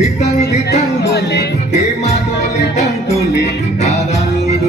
দিতাং দিতাং বলে কে মাদলে টান তোলে আর আনন্দ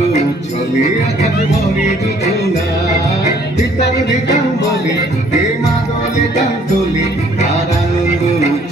চলে আকাশ ভরে দুজনায়। দিতাং দিতাং বলে কে মাদলে টান তোলে আর আনন্দ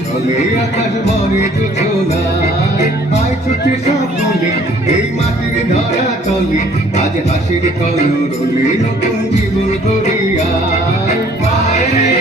চলে আকাশ ভরে দুজনায়। আয় ছুটে সকলে এই মাটির ধরা তলে আজ হাসির কলরলে নতুন জীবন গড়িয়ায়। আয় রে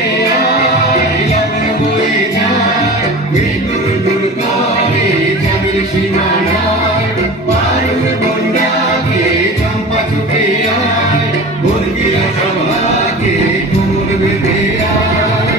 আয় লগন বয়ে যায় বেগুন গুড় করে চাঁদের সীমানায়। পারুল বন্যাকে চম্পা ছুটে আয় বর্গিরা সভাকে কোমর বেঁধে আয়।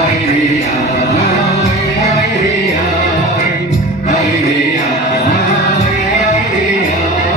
আয় রে আয় আয় রে আয় আয় রে আয় আয় রে আয়।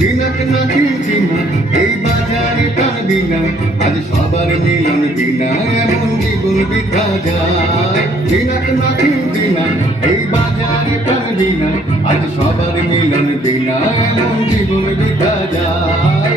দিনাক নাকি দিনা এই বাজারে টানবি না আজ সবার মিলন বিনা এমন জীবন বৃথা যায়। দিনাক নাকি দিনা এই বাজারে টানবি না আজ সবার মিলন বিনা এমন জীবন বৃথা যায়।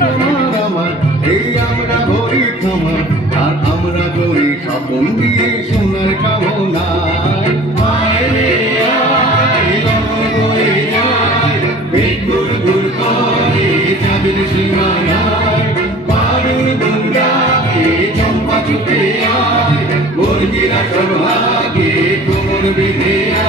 তোমার আমার এই আমরা ভরি ক্ষমা আর আমরা ভরি স্বপন দিয়ে সোনার কামনায়। আয় রে আয় লগন বয়ে যায় বেগুন গুড় করে চাঁদের সীমানায়। পারুল বন্যাকে চম্পা ছুটে আয় বর্গিরা সভাকে কোমর বেঁধে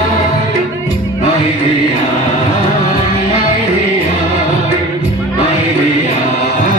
আয়। আয় রে আয় আয় রে আয় আয় রে আয়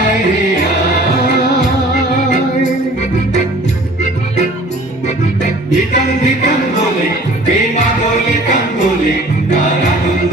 আয় রে আয়। দিতাং দিতাং বলে কে মাদলে টান তোলে আর আনন্দ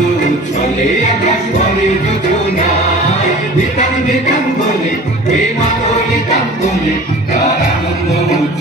চলে আকাশ ভরে যোজনায়। দিতাং দিতাং বলে কে মাদলে টান তোলে আর আনন্দ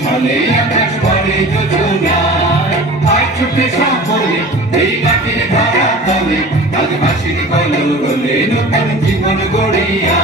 চলে আকাশ ভরে যোজনায়। আয় ছুটে সকলে এই মাটির ধরা তলে আজ হাসির কলরলে নতুন জীবন গড়িয়া।